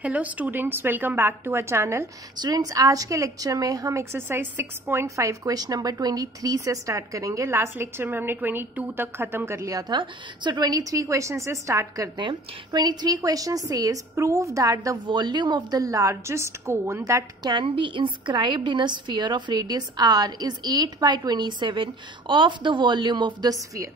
Hello students, welcome back to our channel. Students, आज के lecture में हम एक्सरसाइज 6.5 क्वेश्चन नंबर 23 से स्टार्ट करेंगे। लास्ट लेक्चर में हमने 22 तक खत्म कर लिया था। सो 23 क्वेश्चन से स्टार्ट करते हैं। 23 question says prove that the volume of the largest cone that can be inscribed in a sphere of radius r is 8/27 of the volume of the sphere.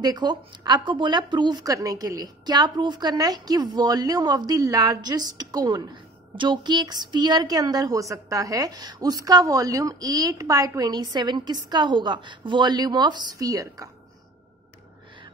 देखो, आपको बोला प्रूव करने के लिए। क्या प्रूव करना है कि वॉल्यूम ऑफ द लार्जेस्ट कोन, जो कि एक स्फीयर के अंदर हो सकता है, उसका वॉल्यूम 8/27 किसका होगा? वॉल्यूम ऑफ स्फीयर का।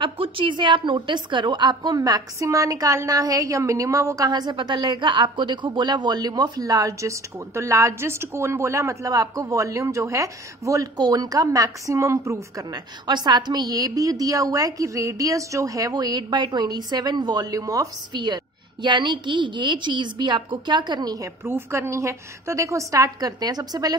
अब कुछ चीजें आप नोटिस करो, आपको मैक्सिमा निकालना है या मिनिमा, वो कहां से पता लगेगा? आपको देखो बोला वॉल्यूम ऑफ लार्जेस्ट कोन, तो लार्जेस्ट कोन बोला मतलब आपको वॉल्यूम जो है वो कोन का मैक्सिमम प्रूव करना है। और साथ में ये भी दिया हुआ है कि रेडियस जो है वो 8/27 वॉल्यूम ऑफ स्फीयर, यानी कि ये चीज भी आपको क्या करनी है? प्रूफ करनी है। तो देखो स्टार्ट करते हैं। सबसे पहले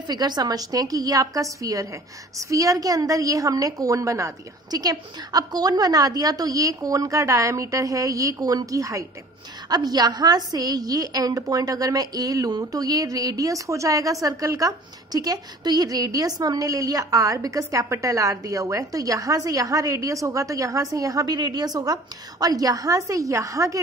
फिगर समझते हैं कि ये आपका स्फीयर है। स्फीयर के अंदर ये हमने कोन बना दिया, ठीक है। अब कोन बना दिया तो ये कोन का डायमीटर है, ये कोन की हाइट है। अब यहां से ये एंड पॉइंट अगर मैं ए लूं तो ये रेडियस हो जाएगा सर्कल का, ठीक है। तो ये रेडियस हमने ले लिया आर, बिकॉज कैपिटल आर दिया हुआ है। तो यहां से यहां रेडियस होगा, तो यहां से यहां भी रेडियस होगा, और यहां से यहां के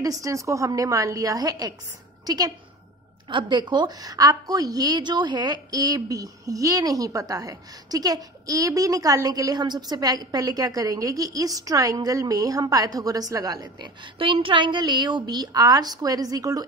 डिस्टेंस को हमने मान लिया है एक्स, ठीक है। अब देखो, आपको ये जो है ए बी, ये नहीं पता है, ठीक है। ए बी निकालने के लिए हम सबसे पहले क्या करेंगे कि इस ट्राइंगल में हम पाइथागोरस लगा लेते हैं। तो in triangle A O B r² =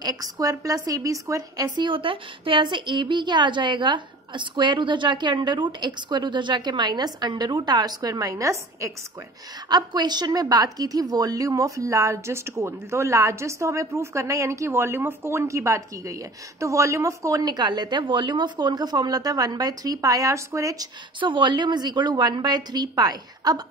x² + ab², ऐसे ही होता है। तो यहां से ए बी क्या आ जाएगा? स्क्वायर उधर जाके √ x² उधर जाके माइनस √r² - x²। अब क्वेश्चन में बात की थी वॉल्यूम ऑफ लार्जेस्ट कोन, तो लार्जेस्ट तो हमें प्रूफ करना है, यानी कि वॉल्यूम ऑफ कोन की बात की गई है। तो वॉल्यूम ऑफ कोन निकाल लेते हैं। वॉल्यूम ऑफ कोन का फॉर्मूला होता है 1/3 πr²h। So volume is equal to 1/3 pi. अब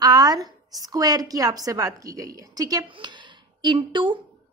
r² की आपसे बात की गई है, ठीक है, इंटू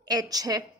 h है।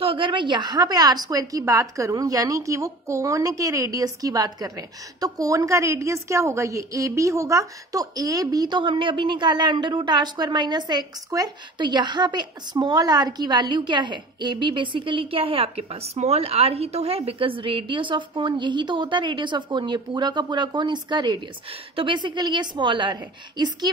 तो अगर मैं यहां पे r² की बात करूं, यानी कि वो कोन के रेडियस की बात कर रहे हैं, तो कोन का रेडियस क्या होगा? ये ए बी होगा। तो ए बी तो हमने अभी निकाला √r² - x²। तो यहां पे स्मॉल r की वैल्यू क्या है? ए बी बेसिकली क्या है आपके पास? स्मॉल r ही तो है, बिकॉज रेडियस ऑफ कोन यही तो होता है। रेडियस ऑफ कोन, ये पूरा का पूरा कोन, इसका रेडियस, तो बेसिकली ये स्मॉल r है। इसकी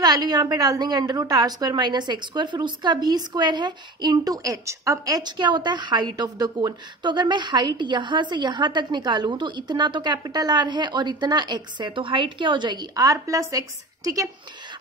वैल्यू यहां पे डाल देंगे √r² - x², फिर उसका भी स्क्वायर है इंटू h। अब h क्या होता है? Height of the cone. तो अगर मैं हाइट यहां से यहां तक निकालूं तो इतना तो कैपिटल आर है और इतना एक्स है, तो हाइट क्या हो जाएगी? r + x, ठीक है।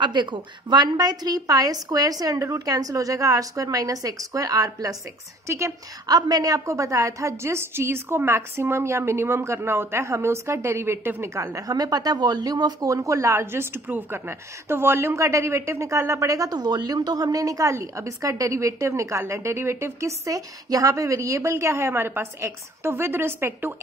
अब देखो 1/3 π² से √ कैंसिल हो जाएगा, r² - x², r + x, ठीक है। अब मैंने आपको बताया था जिस चीज को मैक्सिमम या मिनिमम करना होता है, हमें उसका डेरिवेटिव निकालना है। हमें पता है वॉल्यूम ऑफ कोन को लार्जेस्ट प्रूव करना है, तो वॉल्यूम का डेरिवेटिव निकालना पड़ेगा। तो वॉल्यूम तो हमने निकाल ली, अब इसका डेरिवेटिव निकालना है। डेरिवेटिव किससे? यहाँ पे वेरिएबल क्या है हमारे पास? x, तो विद रिस्पेक्ट टू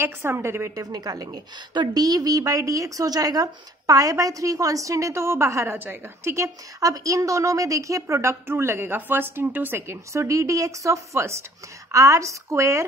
x हम डेरिवेटिव निकालेंगे। तो dv/dx हो जाएगा। π/3 कांस्टेंट है तो वो बाहर आ जाएगा, ठीक है। अब इन दोनों में देखिए प्रोडक्ट रूल लगेगा, first into second. So ddx of first r²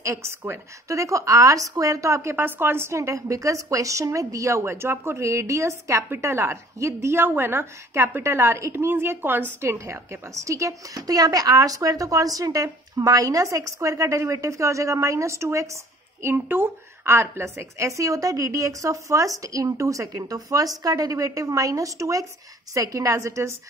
- x²। तो देखो r² तो आपके पास कांस्टेंट है, बिकॉज क्वेश्चन में दिया हुआ है, जो आपको रेडियस कैपिटल R ये दिया हुआ है ना, कैपिटल R, इट मींस ये कांस्टेंट है आपके पास, ठीक है। तो यहाँ पे r² तो कांस्टेंट है, माइनस x² का डेरिवेटिव क्या हो जाएगा? -2x into r + x। ऐसे ही होता है ddx of first into second. तो फर्स्ट का derivative -2x, second as it is,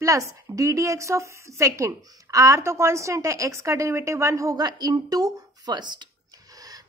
plus ddx of second, r तो कांस्टेंट है, x का डेरिवेटिव 1 होगा, इंटू फर्स्ट।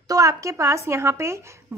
तो आपके पास यहाँ पे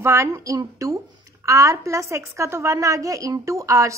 1 इंटू r + x का तो 1 आ गया, इंटू r²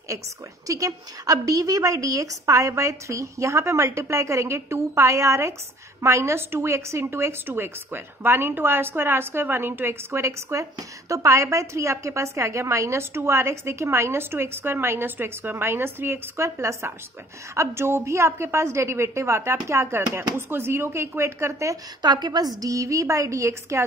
- x², ठीक है। अब dv/dx π/3 यहाँ पे मल्टीप्लाई करेंगे 2 πrx - 2x into x, 2x², 1 into r², 1 into x², x²। तो π/3 आपके पास क्या आ गया? -2rx। देखिए -2x² - 2x² -3x² + r²। अब जो भी आपके पास डेरिवेटिव आता है, आप क्या करते हैं? उसको 0 के इक्वेट करते हैं। तो आपके पास dv/dx क्या आ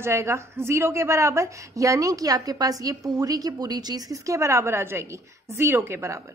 जाएगा? 0 के बराबर, यानी कि आपके पास ये पूरी की पूरी चीज किसके बराबर आ जाएगी? 0 के बराबर।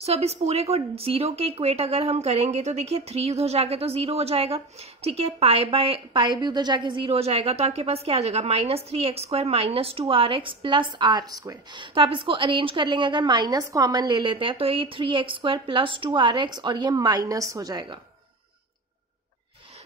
सो अब इस पूरे को 0 के इक्वेट अगर हम करेंगे तो देखिए 3 उधर जाके तो 0 हो जाएगा, ठीक है। पाई भी उधर जाके 0 हो जाएगा। तो आपके पास क्या आ जाएगा? -3x² - 2rx + r²। तो आप इसको अरेंज कर लेंगे। अगर माइनस कॉमन ले लेते हैं तो ये 3x² + 2rx और ये माइनस हो जाएगा।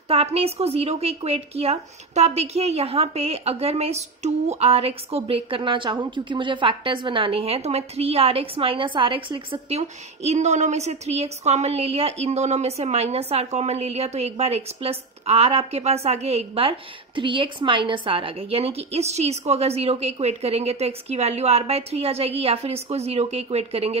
तो आपने इसको 0 के इक्वेट किया। तो आप देखिए यहाँ पे अगर मैं इस 2rx को ब्रेक करना चाहूं, क्योंकि मुझे फैक्टर्स बनाने हैं, तो मैं 3rx माइनस rx लिख सकती हूँ। इन दोनों में से 3x कॉमन ले लिया, इन दोनों में से माइनस r कॉमन ले लिया, तो एक बार x प्लस r आपके पास आ गया, एक बार 3x माइनस r आ गया। यानी कि इस चीज को अगर 0 के इक्वेट करेंगे तो x की वैल्यू r/3 आ जाएगी, या फिर इसको 0 के इक्वेट करेंगे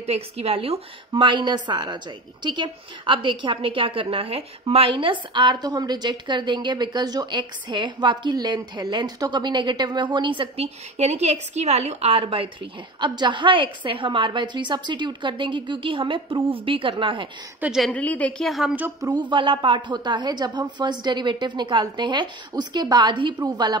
तो x की वैल्यू माइनस r आ जाएगी। ठीक है, अब देखिए आपने क्या करना है, माइनस r तो हम रिजेक्ट कर देंगे, बिकॉज जो x है वो आपकी लेंथ है, लेंथ तो कभी नेगेटिव में हो नहीं सकती, यानी कि x की वैल्यू r/3 है। अब जहां x है हम r/3 सब्स्टिट्यूट कर देंगे, क्योंकि हमें प्रूव भी करना है। तो जनरली देखिए हम जो प्रूव वाला पार्ट होता है, जब हम फर्स्ट डेरिवेटिव निकालते हैं उसके बाद ही प्रूव वाला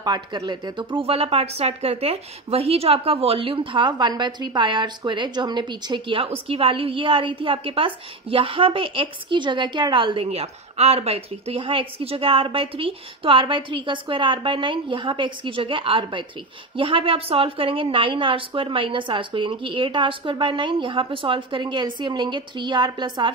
पार्ट कर लेते हैं। तो प्रूव वाला पार्ट स्टार्ट करते हैं। वही जो आपका वॉल्यूम था 1/3 पाई r स्क्वायर है, जो हमने पीछे किया, उसकी वैल्यू ये आ रही थी आपके पास। यहां पे x की जगह क्या डाल देंगे आप, r/3। तो यहाँ x की जगह r/3, तो r/3 का स्क्वायर r/9, यहाँ पे x की जगह r/3। यहाँ पे आप सॉल्व करेंगे 9r square minus r square, यानी कि 8r स्क्वायर बाय 9। यहाँ पे सॉल्व करेंगे, एलसीएम लेंगे 3r प्लस r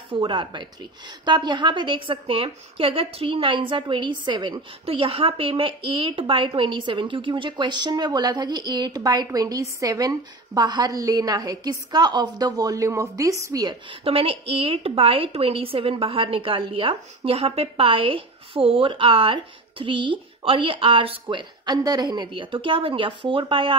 4r/3। तो आप यहाँ पे देख सकते हैं कि अगर 3 9s are 27, तो यहाँ पे मैं 8/27, क्योंकि मुझे क्वेश्चन में बोला था कि 8/27 बाहर लेना है, किसका, of the volume of this sphere. तो मैंने 8/27 बाहर निकाल लिया। यहाँ पे पाए 4r3 और ये r स्क्वायर अंदर रहने दिया, तो क्या बन गया 4 पाई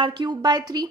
r³/3।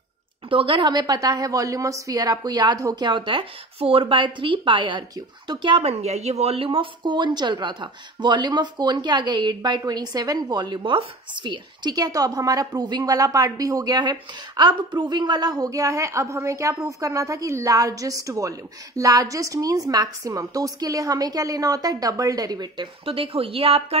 तो अगर हमें पता है वॉल्यूम ऑफ स्फीयर, आपको याद हो क्या होता है, 4/3 पाई r³। तो क्या बन गया, ये वॉल्यूम ऑफ कोन चल रहा था, वॉल्यूम ऑफ कोन क्या आ गया 8/27 वॉल्यूम ऑफ स्फीयर। ठीक है, तो अब हमारा प्रूविंग वाला पार्ट भी हो गया है। अब प्रूविंग वाला हो गया है, अब हमें क्या प्रूव करना था कि largest volume, largest means maximum, तो उसके लिए हमें क्या लेना होता है, डबल डेरिवेटिव। तो देखो ये आपका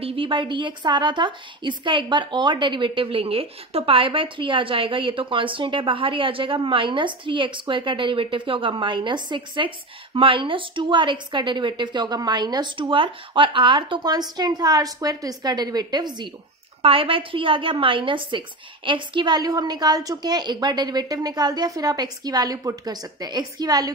dv/dx आ रहा था, इसका एक बार और डेरिवेटिव लेंगे तो पाई/3 आ जाएगा, ये तो कांस्टेंट है, बाहर आ जाएगा। -3x स्क्वायर का डेरिवेटिव क्या होगा, -6x, -2rx का डेरिवेटिव क्या होगा, -2r, और r तो कांस्टेंट था r स्क्वायर, तो इसका डेरिवेटिव 0। पाई/3 आ गया -6। x की वैल्यू हम निकाल चुके हैं, एक बार डेरिवेटिव निकाल दिया, फिर आप x की वैल्यू पुट कर सकते हैं। x की वैल्यू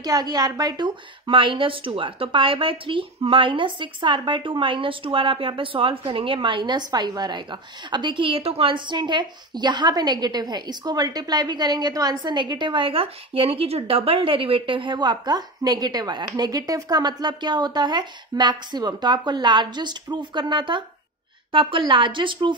क्या आ गई, r/2 -2r, तो पाई/3 -6r/2 -2r, आप यहाँ पे सॉल्व करेंगे -5r आएगा। अब देखिए ये तो कांस्टेंट है, यहाँ पे नेगेटिव है, इसको मल्टीप्लाई भी करेंगे तो आंसर नेगेटिव आएगा, यानी कि जो डबल डेरिवेटिव है वो आपका नेगेटिव आया। नेगेटिव का मतलब क्या होता है, मैक्सिमम। तो आपको लार्जेस्ट प्रूव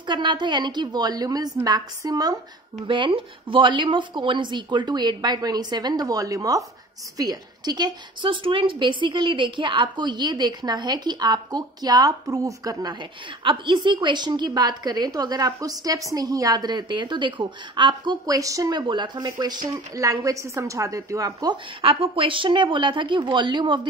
करना था, यानी कि volume is maximum when volume of cone is equal to 8/27 the volume of sphere. ठीक है, सो स्टूडेंट्स बेसिकली देखिए आपको ये देखना है कि आपको क्या प्रूव करना है। अब इसी क्वेश्चन की बात करें तो अगर आपको स्टेप्स नहीं याद रहते हैं तो देखो आपको क्वेश्चन में बोला था, मैं क्वेश्चन लैंग्वेज से समझा देती हूँ आपको क्वेश्चन में बोला था कि वॉल्यूम ऑफ द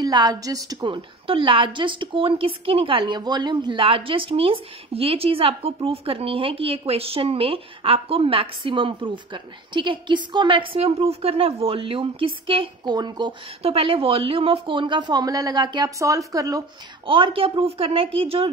लार्जेस्ट कोन। तो लार्जेस्ट कोन किसकी निकालनी है, वॉल्यूम लार्जेस्ट मीन्स ये चीज आपको प्रूव करनी है कि ये क्वेश्चन में आपको मैक्सिमम प्रूव करना है। ठीक है, किसको मैक्सिमम प्रूव करना है, वॉल्यूम किसके, कोन को। तो पहले वॉल्यूम ऑफ कोन का फॉर्मूला लगा के आप सॉल्व कर लो। और क्या प्रूव करना है कि जो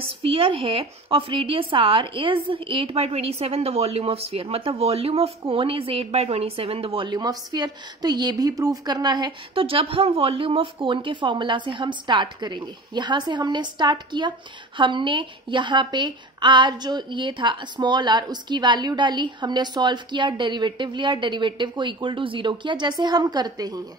स्फीयर है of radius r is 8/27 the volume of sphere, मतलब volume of cone is 8/27 the volume of sphere, तो ये भी प्रूव करना है। तो जब हम वॉल्यूम ऑफ कोन के फॉर्मूला से हम स्टार्ट करेंगे, यहां से हमने स्टार्ट किया, हमने यहाँ पे r जो ये था स्मॉल r उसकी वैल्यू डाली, हमने सॉल्व किया, डेरिवेटिव लिया, डेरिवेटिव को इक्वल टू 0 किया, जैसे हम करते ही हैं।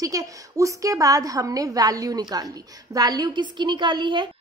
ठीक है, उसके बाद हमने वैल्यू निकाल ली। वैल्यू किसकी निकाली है,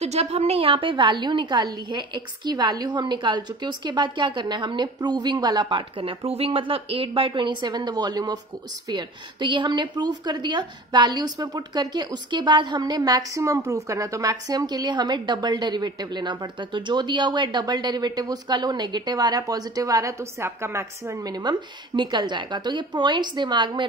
तो जब हमने यहाँ पे वैल्यू निकाल ली है, x की वैल्यू हम निकाल चुके, उसके बाद क्या करना है, हमने प्रूविंग वाला पार्ट करना है। प्रूविंग मतलब 8/27 द वॉल्यूम ऑफ स्फीयर, तो ये हमने प्रूव कर दिया वैल्यू उसमें पुट करके। उसके बाद हमने मैक्सिमम प्रूव करना, तो मैक्सिमम के लिए हमें डबल डेरिवेटिव लेना पड़ता है। तो जो दिया हुआ है डबल डेरिवेटिव उसका लो, नेगेटिव आ रहा है पॉजिटिव आ रहा है, तो उससे आपका मैक्सिमम मिनिमम निकल जाएगा। तो ये पॉइंट्स दिमाग में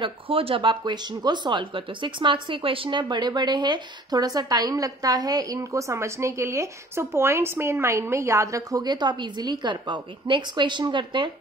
रखो जब आप क्वेश्चन को सॉल्व करते हो। 6 मार्क्स के क्वेश्चन है, बड़े बड़े हैं, थोड़ा सा टाइम लगता है इनको समझने के लिए। सो पॉइंट्स मेन माइंड में याद रखोगे तो आप इजीली कर पाओगे। नेक्स्ट क्वेश्चन करते हैं।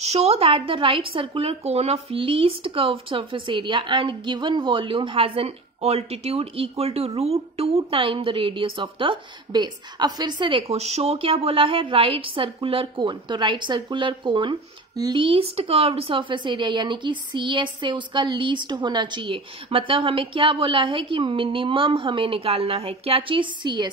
Show that the right circular cone of least curved surface area and given volume has an altitude equal to √2 time the radius of the base. अब फिर से देखो, शो क्या बोला है, राइट सर्कुलर कोन, तो right circular cone least curved surface area यानी कि CS से उसका लीस्ट होना चाहिए। मतलब हमें क्या बोला है कि मिनिमम हमें निकालना है, क्या चीज, CS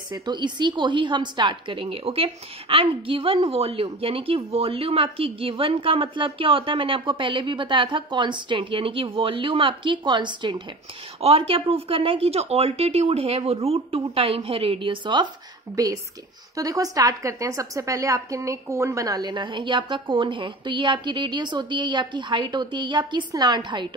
से, तो इसी को ही हम स्टार्ट करेंगे। ओके, एंड गिवन वॉल्यूम, यानी कि वॉल्यूम आपकी गिवन का मतलब क्या होता है, मैंने आपको पहले भी बताया था, कांस्टेंट, यानी कि वॉल्यूम आपकी कांस्टेंट है। और क्या प्रूव करना है कि जो ऑल्टीट्यूड है वो √2 टाइम है रेडियस ऑफ बेस के। तो देखो स्टार्ट करते हैं। सबसे पहले आपके ने कोन बना लेना है, ये आपका कोन है, तो ये आपकी रेडियस होती है, ये आपकी हाइट होती है, ये आपकी स्लांट हाइट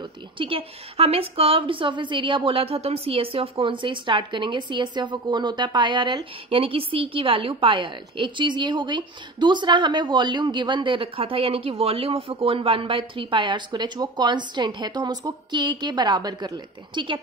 होती है। ठीक है, हमें कर्व्ड सरफेस एरिया बोला था, तो हम CSA ऑफ कोन से ही स्टार्ट करेंगे। CSA ऑफ कोन होता है πRL, यानी कि C की वैल्यू πRL। एक चीज ये हो गई। दूसरा, हमें वॉल्यूम गिवन दे रखा था, यानी कि वॉल्यूम ऑफ कोन 1/3 πr²h, वो कांस्टेंट है, तो हम उसको K के बराबर कर लेते हैं। ठीक है,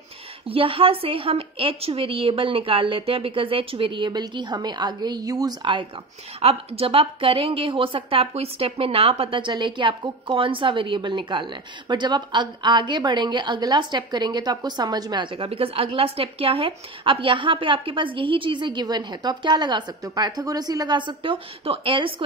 यहां से हम H वेरिएबल निकाल लेते हैं, बिकॉज H वेरिएबल की हमें आगे यूज आएगा। अब जब आप करेंगे, हो सकता है आपको इस स्टेप में ना पता चले कि आपको कौन सा वेरिएबल निकालना है, बट जब आप आगे बढ़ेंगे, अगला स्टेप करेंगे, तो आपको समझ में आ जाएगा। बिकॉज अगला स्टेप क्या है, अब यहाँ पे आपके पास यही चीजें गिवन है, तो आप क्या लगा सकते हो, पाइथागोरस ही लगा सकते हो। तो L² =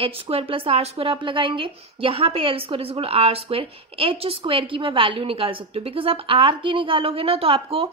H² + R² आप लगाएंगे, यहाँ पे L² = R², H² की मैं वैल्यू निकाल सकती हूँ। बिकॉज आप R की निकालोगे ना तो आपको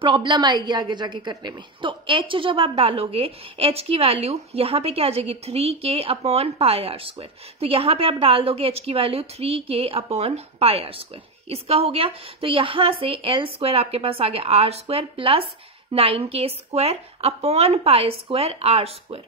प्रॉब्लम आएगी आगे जाके करने में। तो H जब आप डालोगे, H की वैल्यू यहाँ पे क्या आ जाएगी, 3K/πr²। तो यहाँ पे आप डाल दोगे H की वैल्यू 3K/πr²। इसका हो गया। तो यहां से L² आपके पास आ गया R² + 9K²/π²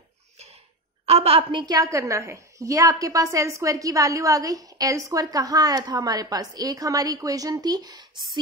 अब आपने क्या करना है, ये आपके पास L² की वैल्यू आ गई। L² कहाँ आया था हमारे पास, एक हमारी इक्वेशन थी C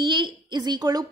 =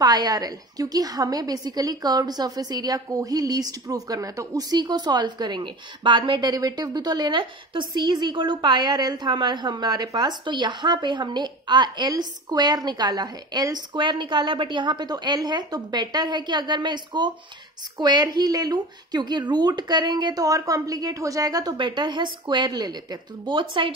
πRL, क्योंकि हमें बेसिकली कर्व्ड सरफेस एरिया को ही लीस्ट प्रूव करना है, तो उसी को सॉल्व करेंगे। बाद में डेरिवेटिव भी तो लेना है। तो C = πRL था हमारे पास, तो यहाँ पे हमने L² निकाला है, L² निकाला है, बट यहाँ पे तो L है, तो बेटर है कि अगर मैं इसको स्क्वायर ही ले लूं, क्योंकि रूट करेंगे तो और कॉम्प्लिकेट हो जाएगा, तो बेटर है स्क्वायर ले लेते हैं। तो बोथ साइड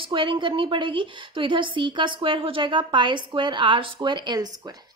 स्क्वायरिंग करनी पड़ेगी, तो इधर C का स्क्वायर हो जाएगा π², R², L²।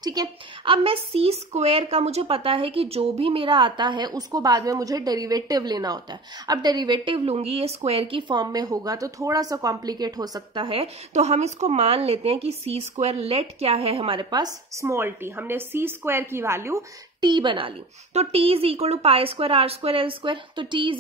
ठीक है, अब मैं C² का मुझे पता है कि जो भी मेरा आता है उसको बाद में मुझे डेरिवेटिव लेना होता है। अब डेरिवेटिव लूंगी, ये स्क्वायर की फॉर्म में होगा, तो थोड़ा सा कॉम्प्लिकेट हो सकता है। तो हम इसको मान लेते हैं कि C² लेट क्या है हमारे पास, स्मॉल t। हमने C² की वैल्यू T बना ली, तो T = π² R² L², तो T =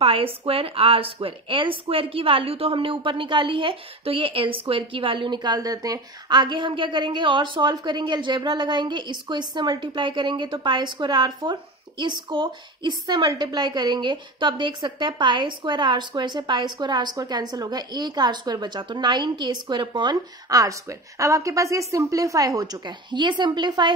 π² R²। L² की वैल्यू तो हमने ऊपर निकाली है, तो ये L² की वैल्यू निकाल देते हैं। आगे हम क्या करेंगे, और सॉल्व करेंगे, अलजेब्रा लगाएंगे, इसको इससे मल्टीप्लाई करेंगे तो π² R4, इसको इससे मल्टीप्लाई करेंगे तो आप देख सकते हैं π² R² से π² R² कैंसिल हो गया, एक R² बचा, तो 9K²/R²। अब आपके पास ये सिंप्लीफाई हो चुका है। ये सिंप्लीफाई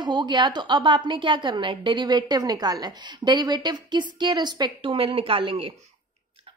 हो गया, तो अब आपने क्या करना है, डेरिवेटिव निकालना है। डेरिवेटिव किसके रिस्पेक्टिव में निकालेंगे,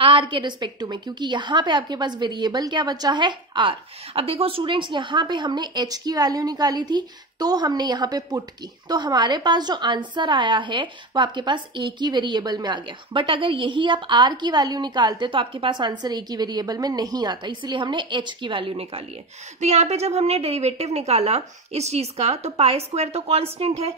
R के रिस्पेक्टिव में, क्योंकि यहाँ पे आपके पास वेरिएबल क्या बचा है, R। अब देखो स्टूडेंट्स, यहाँ पे हमने H की वैल्यू निकाली थी, तो हमने यहाँ पे पुट की, तो हमारे पास जो आंसर आया है वो आपके पास एक ही वेरिएबल में आ गया। बट अगर यही आप R की वैल्यू निकालते तो आपके पास आंसर एक ही वेरिएबल में नहीं आता, इसलिए हमने H की वैल्यू निकाली है। तो यहाँ पे जब हमने डेरिवेटिव निकाला इस चीज का, तो π² तो कांस्टेंट है।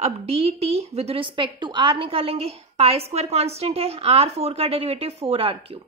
अब dt with respect to R निकालेंगे, π² कांस्टेंट है, R4 का डेरिवेटिव 4R3।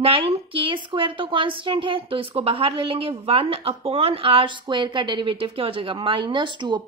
9K² तो कांस्टेंट है, तो इसको बाहर ले लेंगे, 1/R² का डेरिवेटिव क्या हो जाएगा, -2/R3।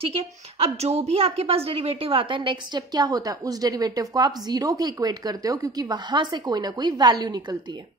ठीक है, अब जो भी आपके पास डेरिवेटिव आता है, नेक्स्ट स्टेप क्या होता है, उस डेरिवेटिव को आप 0 के इक्वेट करते हो, क्योंकि वहां से कोई ना कोई वैल्यू निकलती है।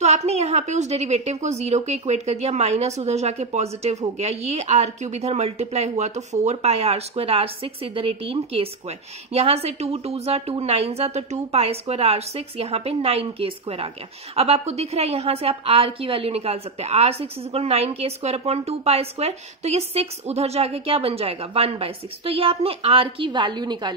तो आपने यहाँ पे उस डेरिवेटिव को 0 के इक्वेट कर दिया, माइनस उधर जाके पॉजिटिव हो गया, ये R³ इधर मल्टीप्लाई हुआ तो 4πr² R6, इधर 18K²। यहाँ से 2 2s 2 9s, तो 2π² R6, यहाँ पे 9K² आ गया। अब आपको दिख रहा है यहाँ से आप R की वैल्यू निकाल सकते हैं, R6 = 9K²/2π², तो ये 6 उधर जाके क्या बन जाएगा, 1/6। तो ये आपने R की वैल्यू निकाल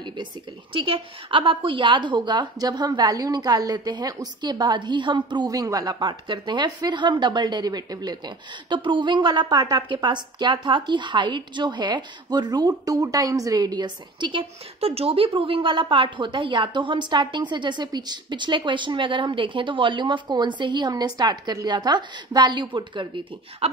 ली बेसिकली। ठीक है, अब आपको याद होगा जब हम वैल्यू निकाल लेते हैं उसके बाद ही हम प्रूविंग वाला वाला पार्ट करते हैं, फिर हम डबल डेरिवेटिव लेते हैं। तो प्रूविंग वाला पार्ट आपके पास क्या था कि हाइट जो है वो √2 टाइम्स रेडियस है, ठीक है। तो जो भी प्रूविंग वाला पार्ट होता है, या तो हम स्टार्टिंग से, जैसे पिछले क्वेश्चन में अगर हम देखें तो वॉल्यूम ऑफ कोन से ही हमने स्टार्ट कर लिया था, वैल्यू पुट कर दी थी। अब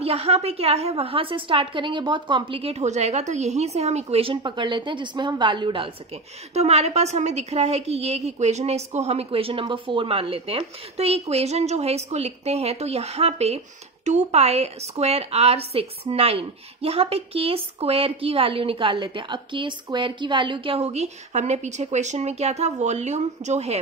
यहाँ पे क्या है, वहां से स्टार्ट करेंगे बहुत कॉम्प्लिकेट हो जाएगा, तो यहीं से हम इक्वेशन पकड़ लेते हैं जिसमें हम वैल्यू डाल सकें। तो हमारे पास हमें दिख रहा है कि ये एक इक्वेशन है, इसको हम इक्वेशन नंबर 4 मान लेते हैं। तो ये इक्वेशन जो है इसको लिखते हैं, तो यहाँ पे 2 पाई स्क्वायर r6 9, यहाँ पे k स्क्वायर की वैल्यू निकाल लेते हैं। अब k स्क्वायर की वैल्यू क्या होगी, हमने पीछे क्वेश्चन में क्या था, वॉल्यूम जो है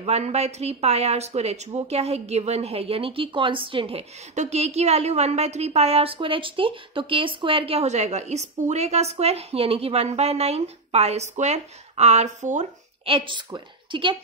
1/3 पाई r स्क्वायर h, वो क्या है, गिवन है, यानी कि कांस्टेंट है। तो k की वैल्यू 1/3 पाई r स्क्वायर h थी, तो k स्क्वायर क्या हो जाएगा, इस पूरे का स्क्वायर, यानी कि 1/9 pi square r4 h square, ठीक है।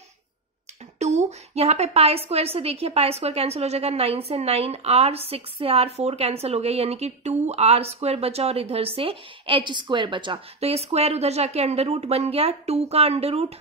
2 यहाँ पे पाई स्क्वायर से देखिए, पाई स्क्वायर कैंसिल हो जाएगा, 9 से 9, r6 से r4 कैंसिल हो गया, यानी कि 2r स्क्वायर बचा और इधर से h स्क्वायर बचा। तो ये स्क्वायर उधर जाके अंडर रूट बन गया, 2 का अंडर रूट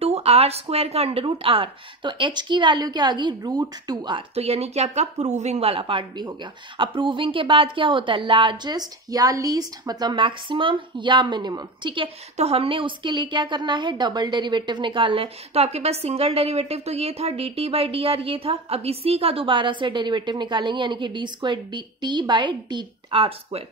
2, r स्क्वायर का अंडर रूट r, तो h की वैल्यू क्या आ गई, √2r। तो यानी कि आपका प्रूविंग वाला पार्ट भी हो गया। अब प्रूविंग के बाद क्या होता है, लार्जेस्ट या लीस्ट, मतलब मैक्सिमम या मिनिमम, ठीक है। तो हमने उसके लिए क्या करना है, डबल डेरिवेटिव निकालना है। तो आपके पास सिंगल डेरिवेटिव तो ये था dt/dr, ये था। अब इसी का दोबारा से डेरिवेटिव निकालेंगे, यानी कि d²t/d r स्क्वायर।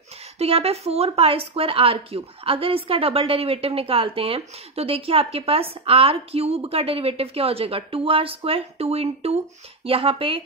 तो यहाँ पे 4 पाई स्क्वायर r क्यूब, अगर इसका डबल डेरिवेटिव निकालते हैं तो देखिए आपके पास r क्यूब का डेरिवेटिव क्या हो जाएगा, 2r स्क्वायर, 2 इंटू यहाँ पे,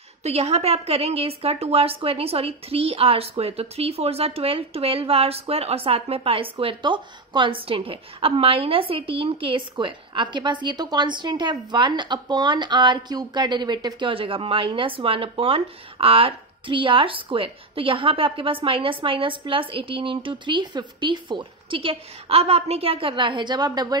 तो यहाँ पे आप करेंगे इसका 2r स्क्वायर नहीं, सॉरी 3r स्क्वायर, तो 3 4 12, 12r स्क्वायर, और साथ में पाई स्क्वायर तो कांस्टेंट है। अब -18k स्क्वायर, आपके पास ये तो कांस्टेंट है, 1/r क्यूब का डेरिवेटिव क्या हो जाएगा, -1/r 3r स्क्वायर। तो यहाँ पे आपके पास माइनस माइनस प्लस 18 इंटू 3 54, ठीक है। अब आपने क्या करना है, जब आप डबल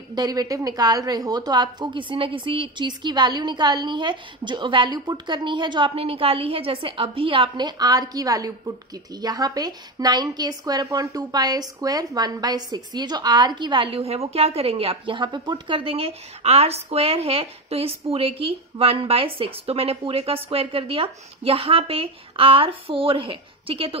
डेरिवेटिव निकाल रहे हो तो आपको किसी ना किसी चीज की वैल्यू निकालनी है, जो वैल्यू पुट करनी है जो आपने निकाली है। जैसे अभी आपने r की वैल्यू पुट की थी, यहाँ पे 9k square upon 2 pi square 1/6, ये जो r की वैल्यू है वो क्या करेंगे आप यहाँ पे पुट कर देंगे। r स्क्वायर है तो इस पूरे की 1/6, तो मैंने पूरे का स्क्वायर कर दिया। यहाँ पे r4 है, ठीक है, तो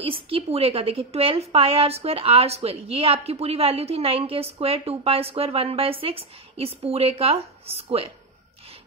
इसकी पूरे का देखिए 12 पाई r स्क्वायर r स्क्वायर, ये आपकी पूरी वैल्यू थी 9k स्क्वायर 2 पाई स्क्वायर 1/6, इस पूरे का स्क्वायर।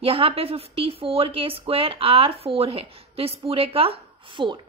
यहाँ पे 54k स्क्वायर r4 है, तो इस पूरे का 4।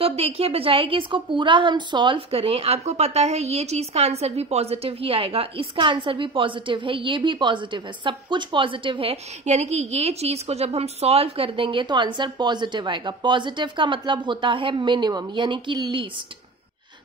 तो अब देखिए, बजाय कि इसको पूरा हम सॉल्व करें, आपको पता है ये चीज का आंसर भी पॉजिटिव ही आएगा, इसका आंसर भी पॉजिटिव है, ये भी पॉजिटिव है, सब कुछ पॉजिटिव है, यानी कि ये चीज को जब हम सॉल्व कर देंगे तो आंसर पॉजिटिव आएगा। पॉजिटिव का मतलब होता है मिनिमम, यानी कि लीस्ट।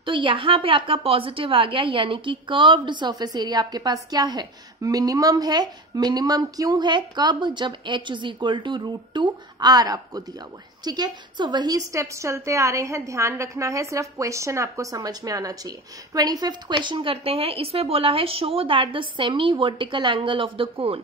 तो यहाँ पे आपका पॉजिटिव आ गया, यानी कि कर्व्ड सरफेस एरिया आपके पास क्या है, मिनिमम है। मिनिमम क्यों है, कब, जब h √2r आपको दिया हुआ है, ठीक है। सो वही स्टेप्स चलते आ रहे हैं, ध्यान रखना है, सिर्फ क्वेश्चन आपको समझ में आना चाहिए। 25th क्वेश्चन करते हैं। इसमें बोला है show that the semi vertical angle of the cone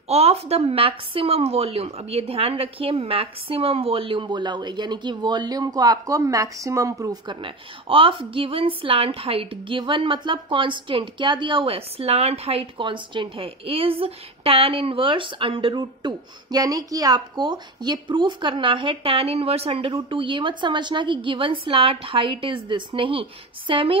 of the maximum volume. अब ये ध्यान रखिए, मैक्सिमम वॉल्यूम बोला हुआ है, यानी कि वॉल्यूम को आपको मैक्सिमम प्रूव करना है। Of given slant height, given मतलब कांस्टेंट, क्या दिया हुआ है, स्लांट हाइट कांस्टेंट है, इज tan इनवर्स √2, यानी कि आपको ये प्रूफ करना है tan इनवर्स √2। ये मत समझना कि given slant height is this, नहीं, semi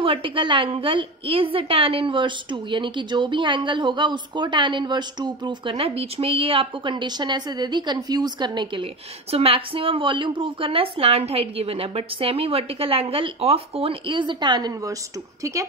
vertical angle is tan inverse 2, यानी कि जो भी एंगल होगा उसको tan इनवर्स 2 प्रूफ करना है। बीच में ये आपको कंडीशन ऐसे दे दी कंफ्यूज करने के लिए। सो मैक्सिमम वॉल्यूम प्रूव करना है, स्लांट हाइट गिवन है, but semi vertical angle of cone is tan inverse 2, ठीक है।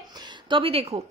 तो अभी देखो,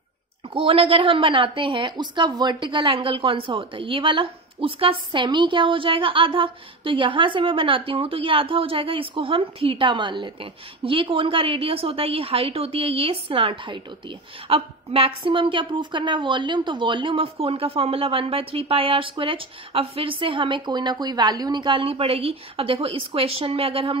कोन अगर हम बनाते हैं उसका वर्टिकल एंगल कौन सा होता है, ये वाला, उसका सेमी क्या हो जाएगा, आधा। तो यहां से मैं बनाती हूं तो ये आधा हो जाएगा, इसको हम थीटा मान लेते हैं। ये कोन का रेडियस होता है, ये हाइट होती है, ये स्लांट हाइट होती है। अब मैक्सिमम क्या प्रूफ करना है, वॉल्यूम, तो वॉल्यूम ऑफ कोन का फॉर्मूला 1/3 पाई r स्क्वायर h। अब फिर से हमें कोई ना कोई वैल्यू निकालनी पड़ेगी। अब देखो इस क्वेश्चन में अगर हम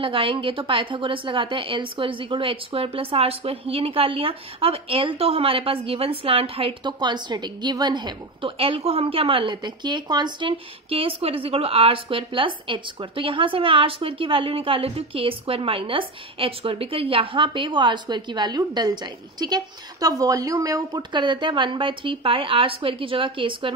लगाएंगे तो पाइथागोरस लगाते हैं, l square is equal to h square plus r square, ये निकाल लिया। अब l तो हमारे पास गिवन स्लांट हाइट तो कॉन्स्टेंट है, गिवन है वो, तो l को हम क्या मान लेते हैं, k constant constant, K square is equal to R square plus H square. तो यहां से मैं आर स्क्वायर की वैल्यू निकाल लेती हूँ के square minus H square, because यहाँ पे वो आर स्क्वायर की वैल्यू डल जाएगी। ठीक है, तो अब वॉल्यूम में वो पुट कर देते हैं 1/3 पाई आर स्क्वायर की जगह के square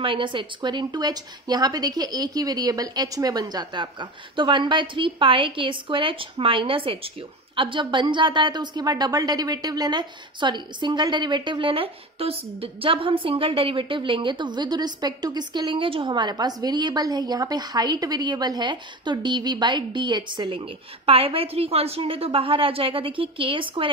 minus H square into H. यहाँ पे देखिए एक ही वेरिएबल एच में बन जाता है आपका, तो 1/3 पाई के square H minus H cube. अब जब बन जाता है तो उसके बाद डबल डेरिवेटिव लेना है, सॉरी सिंगल डेरिवेटिव लेना है। तो जब हम सिंगल डेरिवेटिव लेंगे तो विद रिस्पेक्ट टू किसके लेंगे, जो हमारे पास वेरिएबल है, यहाँ पे हाइट वेरिएबल है तो dv बाई डी से लेंगे। π/3 कांस्टेंट है तो बाहर आ जाएगा, देखिए के स्क्वायर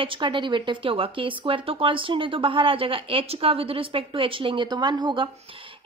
एच का डेरिवेटिव क्या होगा, के स्क्वायर तो कांस्टेंट है तो बाहर आ जाएगा, एच का विद रिस्पेक्ट टू एच लेंगे तो 1 होगा।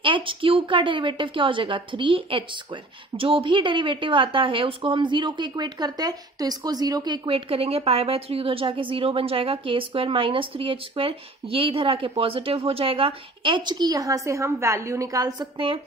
एच क्यूब का डेरिवेटिव क्या हो जाएगा 3h स्क्वायर। जो भी डेरिवेटिव आता है उसको हम 0 के इक्वेट करते हैं, तो इसको 0 के इक्वेट करेंगे, π/3 उधर जाके 0 बन जाएगा, के स्क्वायर माइनस 3h स्क्वायर, ये इधर आके पॉजिटिव हो जाएगा। एच की यहां से हम वैल्यू निकाल सकते हैं,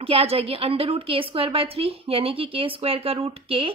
क्या आ जाएगी √k²/3, यानी कि के स्क्वायर का रूट के,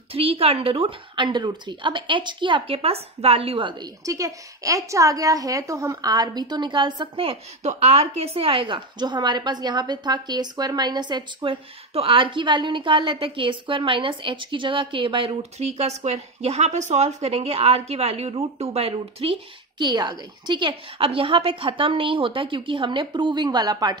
3 का √3। अब h की आपके पास वैल्यू आ गई है। ठीक है, h आ गया है तो हम r भी तो निकाल सकते हैं। तो r कैसे आएगा, जो हमारे पास यहाँ पे था के स्क्वायर माइनस एच स्क्वायर, तो r की वैल्यू निकाल लेते हैं, के स्क्वायर माइनस एच की जगह k/√3 का स्क्वायर। यहाँ पे सॉल्व करेंगे, r की वैल्यू √2/√3 के आ गई। ठीक है, अब यहाँ पे खत्म नहीं होता क्योंकि हमने प्रूविंग वाला पार्ट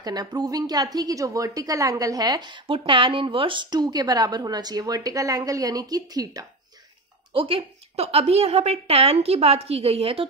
करना है। प्रूविंग क्या थी कि जो वर्टिकल एंगल है वो tan इनवर्स 2 के बराबर होना चाहिए, वर्टिकल एंगल यानी कि थीटा। ओके, तो अभी यहाँ पे tan की बात की गई है तो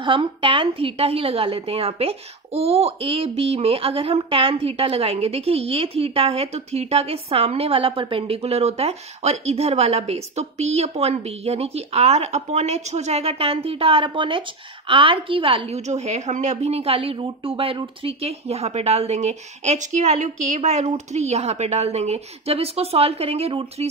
हम tan थीटा ही लगा लेते हैं। यहाँ पे OAB में अगर हम tan थीटा लगाएंगे, देखिए ये थीटा है तो थीटा के सामने वाला परपेंडिकुलर होता है और इधर वाला बेस, तो P/B यानी कि R/H हो जाएगा, tan थीटा R/H। R की वैल्यू जो है हमने अभी निकाली √2/√3 के, यहाँ पे डाल देंगे। H की वैल्यू k/√3 यहाँ पे डाल देंगे। जब इसको सॉल्व करेंगे √3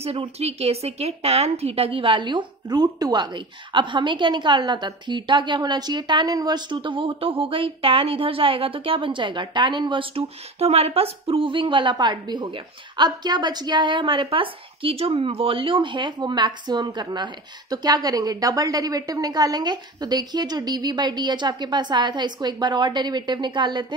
से √3 k से k, tan थीटा की वैल्यू √2 आ गई। अब हमें क्या निकालना था, थीटा क्या होना चाहिए tan इनवर्स 2, तो वो तो हो गई, tan इधर जाएगा तो क्या बन जाएगा tan इनवर्स 2। तो हमारे पास प्रूविंग वाला पार्ट भी हो गया। अब क्या बच गया है हमारे पास कि जो वॉल्यूम है वो मैक्सिमम करना है, तो क्या करेंगे, डबल डेरिवेटिव निकालेंगे। तो देखिए जो dv/dh आपके पास आया था, इसको एक बार और डेरिवेटिव निकाल लेते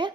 हैं।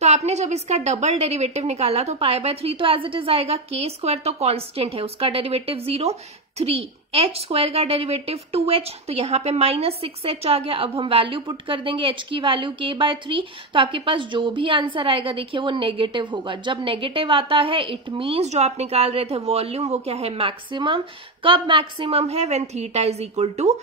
तो आपने जब इसका डबल डेरिवेटिव निकाला तो π/3 तो एज इट इज आएगा, के स्क्वायर तो कांस्टेंट है उसका डेरिवेटिव 0, 3 एच स्क्वायर का डेरिवेटिव 2h, तो यहाँ पे -6h आ गया। अब हम वैल्यू पुट कर देंगे, h की वैल्यू k/3, तो आपके पास जो भी आंसर आएगा देखिए वो नेगेटिव होगा। जब नेगेटिव आता है इट मींस जो आप निकाल रहे थे वॉल्यूम वो क्या है, मैक्सिमम। कब मैक्सिमम है, when theta is equal to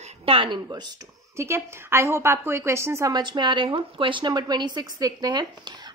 tan inverse 2। ठीक है, आई होप आपको ये क्वेश्चन समझ में आ रहे हो। क्वेश्चन नंबर 26 देखते हैं।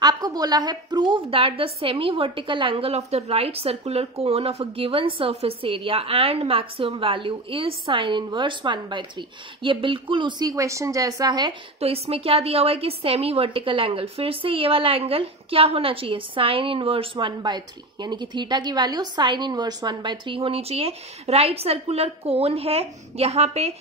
आपको बोला है prove that the semi vertical angle of the right circular cone of a given surface area and maximum value is sine inverse 1/3। ये बिल्कुल उसी क्वेश्चन जैसा है। तो इसमें क्या दिया हुआ है कि सेमी वर्टिकल एंगल, फिर से ये वाला एंगल क्या होना चाहिए, साइन इनवर्स 1/3, यानी कि थीटा की वैल्यू साइन इनवर्स 1/3 होनी चाहिए। राइट सर्कुलर कोन है, यहाँ पे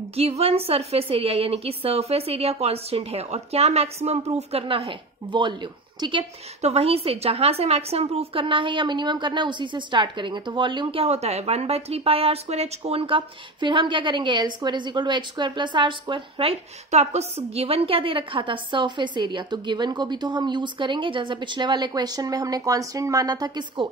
गिवन सरफेस एरिया यानी कि सरफेस एरिया कांस्टेंट है, और क्या मैक्सिमम प्रूव करना है, वॉल्यूम। ठीक है, तो वहीं से जहां से मैक्सिमम प्रूव करना है या मिनिमम करना है उसी से स्टार्ट करेंगे। तो वॉल्यूम क्या होता है 1/3 pi are square H cone का। फिर हम क्या करेंगे, L square is equal to H square plus R square, right. तो आपको गिवन क्या दे रखा था, सरफेस एरिया, तो गिवन को भी तो हम यूज करेंगे। जैसे पिछले वाले क्वेश्चन में हमने कांस्टेंट माना था किसको,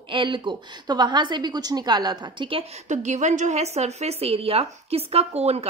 एल को, तो वहां से भी कुछ निकाला था। ठीक है, तो गिवन जो है सरफेस एरिया किसका, कोन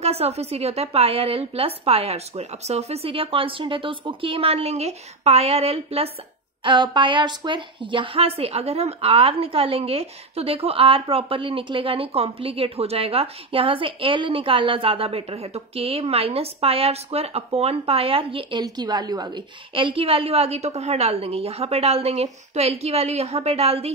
का सरफेस एरिया होता है pi R L plus pi are square. अब सरफेस एरिया कांस्टेंट है तो उसको के मान लेंगे, pi R L plus pi are square. यहां से अगर हम आर निकालेंगे तो देखो आर प्रॉपरली निकलेगा नहीं, कॉम्प्लिकेट हो जाएगा। यहां से एल निकालना ज्यादा बेटर है, तो K minus pi are square upon pi R, ये एल की वैल्यू आ गई। एल की वैल्यू आ गई तो कहां डाल देंगे, यहां पे डाल देंगे। तो एल की वैल्यू यहां पे डाल दी,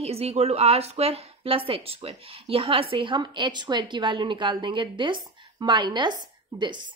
is equal to R square plus H square. यहां से हम एच स्क्वायर की वैल्यू निकाल देंगे, दिस माइनस दिस।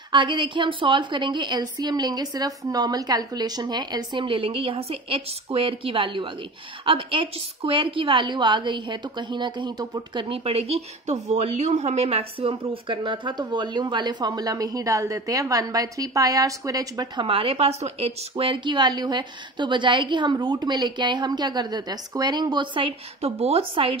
आगे देखिए हम सॉल्व करेंगे, एलसीएम लेंगे, सिर्फ नॉर्मल कैलकुलेशन है, एलसीएम ले लेंगे। यहां से एच स्क्वायर की वैल्यू आ गई। अब एच स्क्वायर की वैल्यू आ गई है तो कहीं ना कहीं तो पुट करनी पड़ेगी। तो वॉल्यूम हमें मैक्सिमम प्रूफ करना था, तो वॉल्यूम वाले फॉर्मूला में ही डाल देते हैं 1/3 pi are square H. But हमारे पास तो एच स्क्वायर की वैल्यू है, तो बजाय कि हम रूट में लेके आए हम क्या कर देते हैं, स्क्वायरिंग बोथ साइड। तो बोथ साइड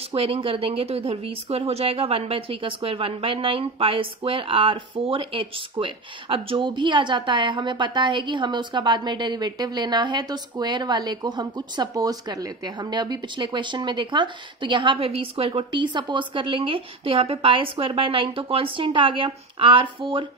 स्क्वायरिंग कर देंगे तो इधर वी स्क्वायर हो जाएगा, 1/3 का square 1/9, pi square R 4 H square. अब जो भी आ जाता है हमें पता है कि हमें उसका बाद में डेरिवेटिव लेना है, तो स्क्वायर वाले को हम कुछ सपोज कर लेते हैं। हमने अभी पिछले क्वेश्चन में देखा, तो यहाँ पे वी स्क्वायर को टी सपोज कर लेंगे, तो यहाँ पे पाई स्क्वायर बाय 9 तो कांस्टेंट आ गया, R4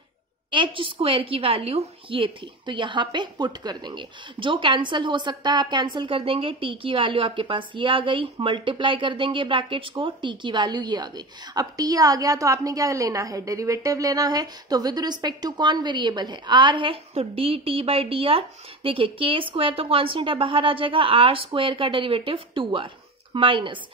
एच स्क्वायर की वैल्यू ये थी, तो यहाँ पे पुट कर देंगे। जो कैंसिल हो सकता है आप कैंसिल कर देंगे, टी की वैल्यू आपके पास ये आ गई, मल्टीप्लाई कर देंगे ब्रैकेट्स को, टी की वैल्यू ये आ गई। अब टी आ गया तो आपने क्या लेना है, डेरिवेटिव लेना है। तो विद रिस्पेक्ट टू कौन वेरिएबल है, आर है, तो D T by D are. देखिए के स्क्वायर तो कॉन्स्टेंट है, बाहर आ जाएगा, आर स्क्वायर का डेरिवेटिव 2r माइनस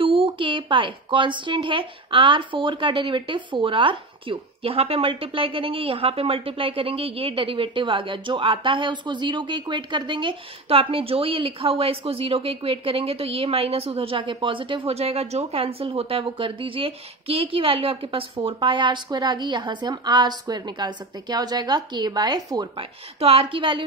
2k पाई कॉन्स्टेंट है, R4 का डेरिवेटिव 4r क्यूब। यहाँ पे मल्टीप्लाई करेंगे, यहाँ पे मल्टीप्लाई करेंगे, ये डेरिवेटिव आ गया। जो आता है उसको जीरो के इक्वेट कर देंगे, तो आपने जो ये लिखा हुआ है इसको जीरो के इक्वेट करेंगे तो ये माइनस उधर जाके पॉजिटिव हो जाएगा। जो कैंसिल होता है वो कर दीजिए। के की वैल्यू आपके पास 4 पाई आर स्क्वायर आ गई, यहां से हम आर स्क्वायर निकाल सकते हैं, क्या हो जाएगा k बाय 4 पाई। तो आर की वैल्यू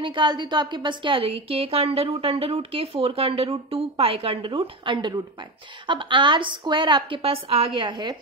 निकाल दी तो आपके पास क्या आ जाएगी, के का अंडर रूट के, 4 का अंडर रूट 2, पाई का अंडर रूट पाई। अब आर स्क्वायर आपके पास आ गया है,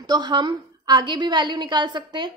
तो हम आगे भी वैल्यू निकाल सकते हैं।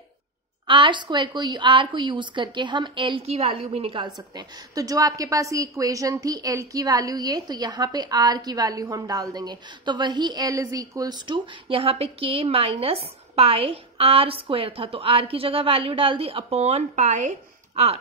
आर स्क्वायर को, आर को यूज करके हम एल की वैल्यू भी निकाल सकते हैं। तो जो आपके पास ये इक्वेशन थी एल की वैल्यू ये, तो यहाँ पे आर की वैल्यू हम डाल देंगे, तो वही एल इज इक्वल्स टू यहाँ पे के माइनस पाई आर स्क्वायर था, तो आर की जगह वैल्यू डाल दी अपॉन पाई आर।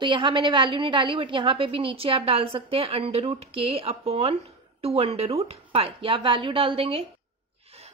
तो यहाँ मैंने वैल्यू नहीं डाली, बट यहाँ पे भी नीचे आप डाल सकते हैं अंडर रूट के अपॉन 2 अंडर रूट पाई, या वैल्यू डाल देंगे।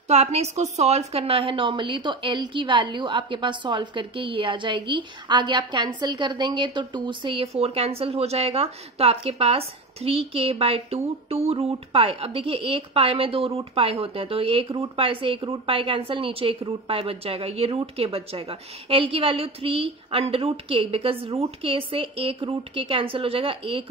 तो आपने इसको सॉल्व करना है नॉर्मली, तो L की वैल्यू आपके पास सॉल्व करके ये आ जाएगी। आगे आप कैंसिल कर देंगे तो 2 से ये 4 कैंसिल हो जाएगा, तो आपके पास 3k बाई 2 रूट पाई। अब देखिए एक पाई में 2 रूट पाई होते हैं, तो एक रूट पाई से एक रूट पाई कैंसिल, नीचे एक रूट पाई बच जाएगा, ये रूट के बच जाएगा। L की वैल्यू 3 अंडर रूट के, बिकॉज रूट के से एक रूट के कैंसिल हो जाएगा, एक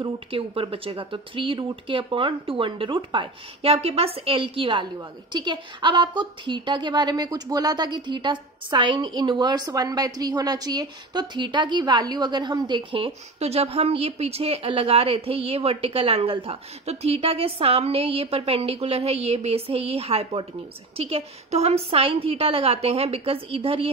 रूट के ऊपर बचेगा, तो 3 रूट के अपॉन 2 अंडर रूट पाई। ये आपके पास L की वैल्यू आ गई। ठीक है, अब आपको थीटा के बारे में कुछ बोला था कि थीटा साइन इनवर्स 1/3 होना चाहिए। तो थीटा की वैल्यू अगर हम देखें, तो जब हम ये पीछे लगा रहे थे ये वर्टिकल एंगल था, तो थीटा के सामने ये परपेंडिकुलर है, ये बेस है, ये हाइपोटेन्यूज है। ठीक है, तो हम साइन थीटा लगाते हैं, बिकॉज इधर ये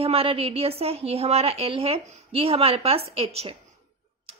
हमारा रेडियस है, ये हमारा एल है, ये हमारे पास एच है।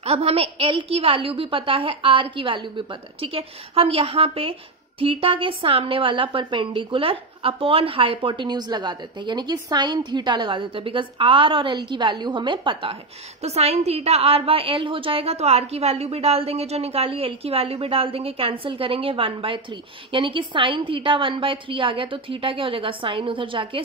अब हमें एल की वैल्यू भी पता है, आर की वैल्यू भी पता है। ठीक है, हम यहाँ पे थीटा के सामने वाला परपेंडिकुलर अपॉन हाइपोटेन्यूज लगा देते हैं, यानी कि साइन थीटा लगा देते हैं, बिकॉज आर और एल की वैल्यू हमें पता है। तो sine theta R by L हो जाएगा, तो आर की वैल्यू भी डाल देंगे जो निकाली, एल की वैल्यू भी डाल देंगे, कैंसिल करेंगे 1/3, यानी कि साइन थीटा 1/3 आ गया, तो थीटा क्या हो जाएगा, साइन उधर जाके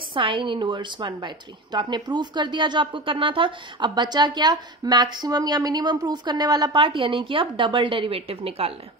साइन इनवर्स 1/3। तो आपने प्रूफ कर दिया जो आपको करना था। अब बचा क्या, मैक्सिमम या मिनिमम प्रूफ करने वाला पार्ट, यानी कि अब डबल डेरिवेटिव निकालना है।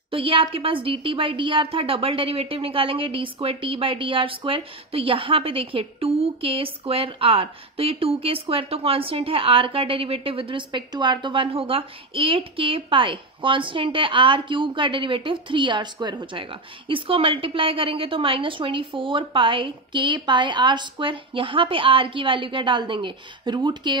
तो ये आपके पास D T by D R था, डबल डेरिवेटिव निकालेंगे D square T by D R square. तो यहाँ पे देखिए 2k स्क्वायर आर, तो ये 2k स्क्वायर तो कांस्टेंट है, आर का derivative with respect to r तो 1 होगा। 8k पाई कांस्टेंट है, आर क्यूब का डेरिवेटिव 3r स्क्वायर हो जाएगा। इसको मल्टीप्लाई करेंगे तो -24 pi k pi are square. यहाँ पे आर की वैल्यू क्या डाल देंगे, रूट के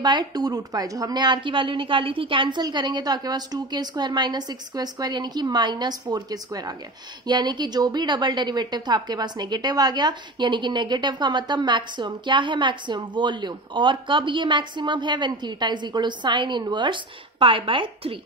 बाय 2 रूट पाई, जो हमने आर की वैल्यू निकाली थी। कैंसिल करेंगे तो आपके पास 2k square minus 6k square, यानी कि -4k स्क्वायर आ गया। यानी कि जो भी डबल डेरिवेटिव था आपके पास नेगेटिव आ गया, यानी कि नेगेटिव का मतलब मैक्सिमम। क्या है मैक्सिमम, वॉल्यूम। और कब ये मैक्सिमम है, when theta is equal to sine inverse pi by 3।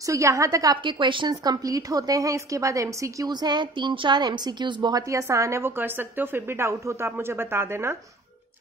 So यहां तक आपके क्वेश्चंस कंप्लीट होते हैं। इसके बाद एमसीक्यूज हैं 3-4 एमसीक्यूज, बहुत ही आसान है, वो कर सकते हो। फिर भी डाउट हो तो आप मुझे बता देना।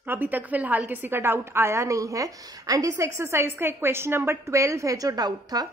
अभी तक फिलहाल किसी का डाउट आया नहीं है। एंड इस एक्सरसाइज का एक क्वेश्चन नंबर 12 है जो डाउट था,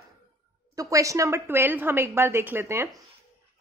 तो क्वेश्चन नंबर 12 हम एक बार देख लेते हैं।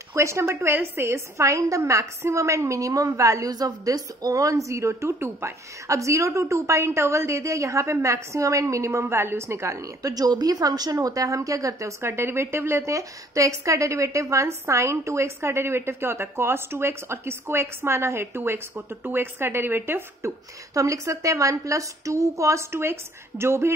Question number 12 says find the maximum and minimum values of this on 0 to 2 pi। अब 0 to 2 pi इंटरवल दे दिया, यहाँ पे मैक्सिमम एंड मिनिमम वैल्यूज निकालनी है। तो जो भी फंक्शन होता है हम क्या करते हैं, उसका डेरिवेटिव लेते हैं। तो x का डेरिवेटिव 1, साइन 2x का डेरिवेटिव क्या होता है, cos 2x, और किसको x माना है, 2x को, तो 2x का डेरिवेटिव 2। तो हम लिख सकते हैं 1 + 2 cos 2x। जो भी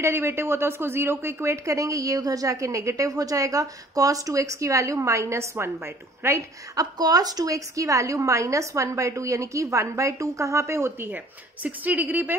डेरिवेटिव होता है उसको 0 को इक्वेट करेंगे, ये उधर जाके नेगेटिव हो जाएगा। cos 2x की वैल्यू -1/2, राइट। अब cos 2x की वैल्यू -1/2, यानी कि 1/2 कहां पे होती है, 60 डिग्री पे।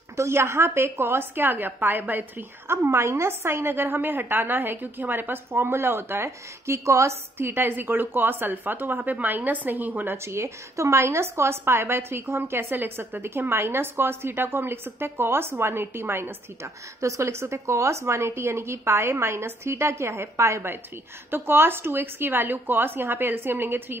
तो यहाँ पे कॉस क्या आ गया, पाई बाय 3। अब माइनस साइन अगर हमें हटाना है, क्योंकि हमारे पास फॉर्मूला होता है कि cos theta is equal to cos alpha, तो वहां पे माइनस नहीं होना चाहिए। तो माइनस कॉस पाई बाय 3 को हम कैसे लिख सकते हैं, देखिए माइनस कॉस थीटा को हम लिख सकते हैं कॉस 180 माइनस थीटा, तो इसको लिख सकते हैं कॉस 180 यानी कि पाई माइनस थीटा क्या है, पाई बाय 3। तो कॉस 2x की वैल्यू, कॉस यहाँ पे एलसीएम लेंगे 3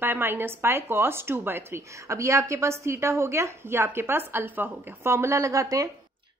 pi minus pi cos 2 by 3। अब ये आपके पास थीटा हो गया, ये आपके पास अल्फा हो गया। फॉर्मूला लगाते हैं,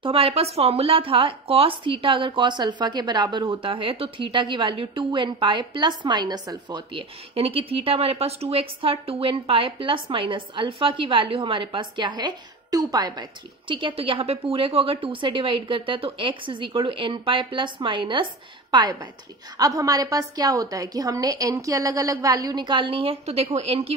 तो हमारे पास फॉर्मूला था कॉस थीटा अगर कॉस अल्फा के बराबर होता है तो थीटा की वैल्यू 2n पाई प्लस माइनस अल्फा होती है, यानी कि थीटा हमारे पास 2x था, 2n पाई प्लस माइनस अल्फा की वैल्यू हमारे पास क्या है, 2 पाई बाय 3। ठीक है, तो यहाँ पे पूरे को अगर 2 से डिवाइड करते हैं तो x is equal to n pi plus minus pi by 3। अब हमारे पास क्या होता है कि हमने n की अलग अलग वैल्यू निकालनी है। तो देखो n की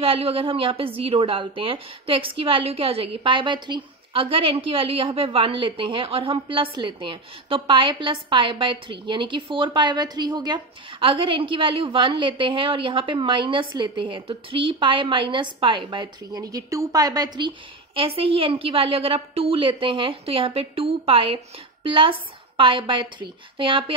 वैल्यू अगर हम यहाँ पे 0 डालते हैं तो x की वैल्यू क्या आ जाएगी, पाई बाय 3। अगर n की वैल्यू यहाँ पे 1 लेते हैं और हम प्लस लेते हैं तो पाई प्लस पाई बाय 3 यानी कि 4 पाई बाय 3 हो गया। अगर n की वैल्यू 1 लेते हैं और यहाँ पे माइनस लेते हैं तो 3 पाई माइनस पाई बाय 3 यानी कि 2 पाई बाय 3। ऐसे ही n की वैल्यू अगर आप 2 लेते हैं तो यहाँ पे 2 पाई प्लस पाई बाय 3, तो यहाँ पे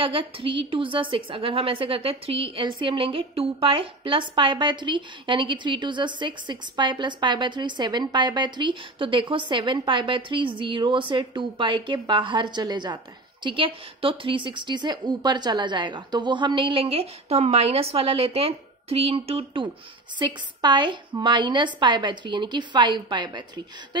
अगर 3 2 जा 6, अगर हम ऐसे करते हैं 3 एलसीएम लेंगे 2 पाई प्लस पाई बाय 3 यानी कि 3 2 जा 6, 6 pi plus pi by 3 7 pi by 3। तो देखो 7 पाई बाय 3 0 से 2 पाई के बाहर चले जाता है। ठीक है, तो 360 से ऊपर चला जाएगा, तो वो हम नहीं लेंगे, तो हम माइनस वाला लेते हैं। 3 into 2 6 pi minus pi by 3 यानी कि 5 पाई बाय 3। तो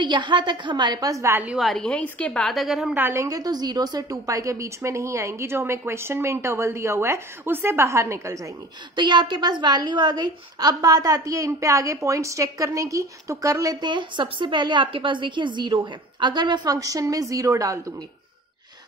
यहां तक हमारे पास वैल्यू आ रही है। इसके बाद अगर हम डालेंगे तो 0 से 2 पाई के बीच में नहीं आएंगी, जो हमें क्वेश्चन में इंटरवल दिया हुआ है उससे बाहर निकल जाएंगी। तो ये आपके पास वैल्यू आ गई। अब बात आती है इन पे आगे पॉइंट्स चेक करने की, तो कर लेते हैं। सबसे पहले आपके पास देखिए 0 है, अगर मैं फंक्शन में 0 डाल दूंगी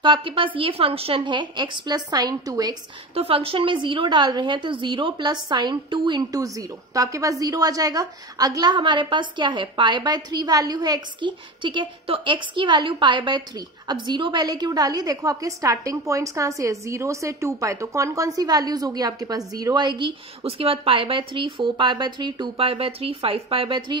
तो आपके पास ये फंक्शन है x प्लस साइन 2x, तो फंक्शन में 0 डाल रहे हैं तो 0 प्लस साइन 2 इंटू 0, तो आपके पास 0 आ जाएगा। अगला हमारे पास क्या है, पाई बाय 3 वैल्यू है x की। ठीक है, तो x की वैल्यू पाई बाय 3। अब 0 पहले क्यों डाली, देखो आपके स्टार्टिंग पॉइंट्स कहां से है, 0 से 2 पाई, तो कौन कौन सी वैल्यूज होगी आपके पास, 0 आएगी, उसके बाद पाई by 3, 4 pi by 3, 2 pi by 3, 5 pi by 3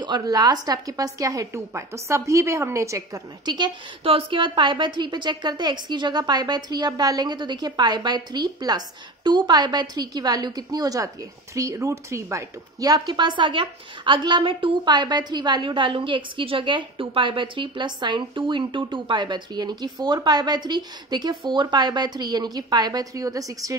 और लास्ट आपके पास क्या है 2 पाई। तो सभी पे हमने चेक करना है। ठीक है, तो उसके बाद पाई बाय 3 पे चेक करते हैं, x की जगह पाई बाय 3 आप डालेंगे तो देखिए पाई बाय 3 प्लस 2 पाई बाय 3 की वैल्यू कितनी हो जाती है, 3√3/2। ये आपके पास आ गया। अगला मैं 2 पाई बाय 3 वैल्यू डालूंगी x की जगह, 2 पाई by 3 plus sign 2 into 2 pi by 3 यानी कि 4 पाई बाय 3। देखिए 4 पाई बाय 3 यानी कि पाई बाय 3 होता है 60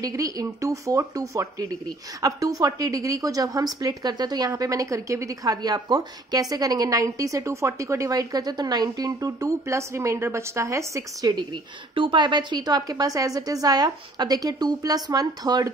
डिग्री इंटू 4 240 डिग्री। अब 240 डिग्री को जब हम स्प्लिट करते हैं तो यहाँ पे मैंने करके भी दिखा दिया आपको कैसे करेंगे। 90 से 240 को डिवाइड करते हैं तो 90 इंटू 2 प्लस रिमाइंडर बचता है 60 डिग्री। 2 पाई बाय 3 तो आपके पास एज इट इज आया। अब देखिए 2 प्लस 1 थर्ड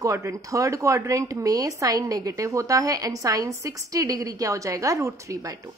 क्वाड्रेंट में साइन नेगेटिव होता है एंड साइन 60 डिग्री क्या हो जाएगा, √3/2।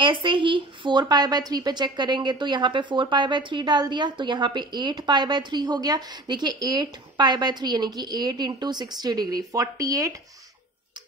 ऐसे ही 4 पाई बाय 3 पे चेक करेंगे तो यहाँ पे 4 पाई बाय 3 डाल दिया तो यहाँ पे 8 पाई बाय 3 हो गया। देखिए 8 पाई बाय 3 यानी कि 8 इंटू 60 डिग्री 48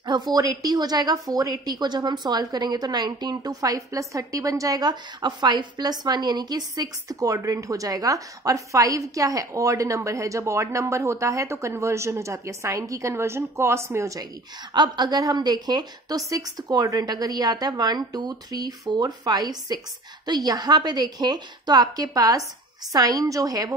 480 हो जाएगा। 480 को जब हम सॉल्व करेंगे तो 90 इंटू 5 प्लस 30 बन जाएगा। अब 5 प्लस 1 यानी कि 6th क्वाड्रेंट हो जाएगा। और 5 क्या है, ऑड नंबर है। जब ऑड नंबर होता है तो कन्वर्जन हो जाती है, साइन की कन्वर्जन कॉस में हो जाएगी। अब अगर हम देखें तो 6th क्वाड्रेंट अगर ये आता है 1 2 3 4 5 6, तो यहाँ पे देखें तो आपके पास साइन जो है वो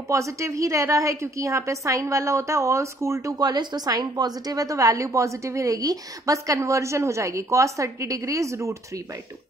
पॉजिटिव ही रह रहा है, क्योंकि यहाँ पे साइन वाला होता है और स्कूल टू कॉलेज, तो साइन पॉजिटिव है तो वैल्यू पॉजिटिव ही रहेगी, बस कन्वर्जन हो जाएगी। cos 30 degree is √3/2।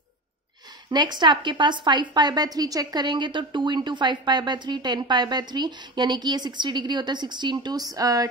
नेक्स्ट आपके पास 5 पाई बाय 3 चेक करेंगे तो 2 into 5 pi by 3 10 pi by 3 यानी कि ये 60 डिग्री होता है। 60 इंटू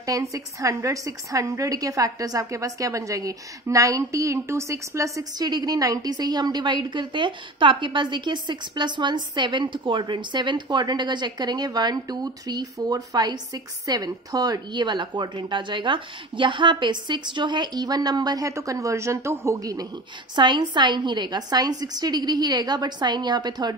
10 600 के फैक्टर्स आपके पास क्या बन जाएंगे, 90 इंटू 6 प्लस 60 डिग्री, 90 से ही हम डिवाइड करते हैं तो आपके पास देखिए 6 प्लस 1 7th क्वाड्रेंट अगर चेक करेंगे 1 2 3 4 5 6 7 थर्ड ये वाला क्वाड्रेंट आ जाएगा। यहाँ पे 6 जो है इवन नंबर है तो कन्वर्जन तो होगी नहीं, साइन ही रहेगा, साइन 60 डिग्री ही रहेगा, बट साइन यहाँ पे थर्ड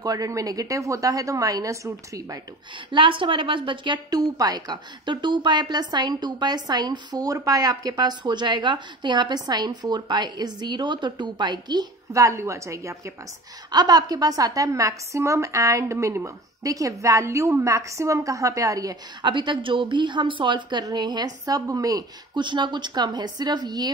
क्वाड्रेंट में नेगेटिव होता है तो -√3/2। लास्ट हमारे पास बच गया 2 पाई का, तो 2 pi plus sign 2 pi sine 4 पाई आपके पास हो जाएगा। तो यहाँ पे साइन 4 पाई इज 0, तो 2 पाई की वैल्यू आ जाएगी आपके पास। अब आपके पास आता है मैक्सिमम एंड मिनिमम। देखिए वैल्यू मैक्सिमम कहाँ पे आ रही है, अभी तक जो भी हम सॉल्व कर रहे हैं सब में कुछ ना कुछ कम है, सिर्फ ये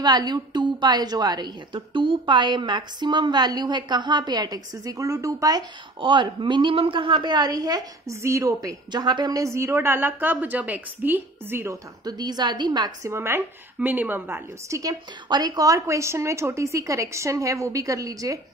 वैल्यू 2 पाई जो आ रही है, तो 2 पाई मैक्सिमम वैल्यू है कहाँ पे, at x is equal to 2 pi, और मिनिमम कहाँ पे आ रही है, 0 पे, जहां पे हमने 0 डाला कब, जब x भी 0 था। तो these are the maximum and minimum values, ठीक है। और एक और क्वेश्चन में छोटी सी करेक्शन है, वो भी कर लीजिए।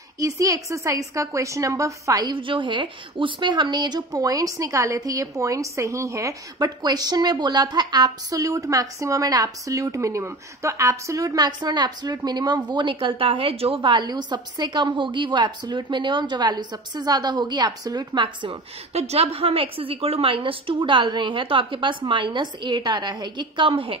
इसी एक्सरसाइज का क्वेश्चन नंबर 5 जो है उसमें हमने ये जो पॉइंट्स निकाले थे ये पॉइंट्स सही हैं, बट क्वेश्चन में बोला था absolute maximum and absolute minimum. तो absolute maximum and absolute minimum वो निकलता है जो वैल्यू सबसे कम होगी वो एब्सोल्यूट मिनिमम, जो वैल्यू सबसे ज्यादा होगी एब्सोल्यूट मैक्सिमम। तो जब हम x इज इक्वल टू -2 डाल रहे हैं तो आपके पास -8 आ रहा है, ये कम है,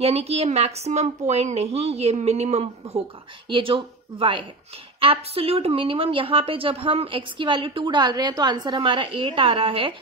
यानी कि ये मैक्सिमम पॉइंट नहीं, ये मिनिमम होगा, ये जो y है। एब्सोल्यूट मिनिमम यहाँ पे जब हम x की वैल्यू 2 डाल रहे हैं तो आंसर हमारा 8 आ रहा है,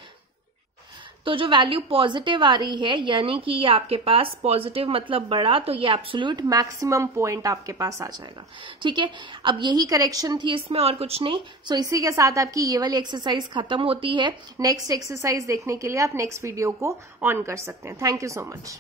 तो जो वैल्यू पॉजिटिव आ रही है यानी कि ये आपके पास पॉजिटिव मतलब बड़ा, तो ये एब्सोल्यूट मैक्सिमम पॉइंट आपके पास आ जाएगा, ठीक है। अब यही करेक्शन थी इसमें और कुछ नहीं। सो इसी के साथ आपकी ये वाली एक्सरसाइज खत्म होती है। नेक्स्ट एक्सरसाइज देखने के लिए आप नेक्स्ट वीडियो को ऑन कर सकते हैं। Thank you so much.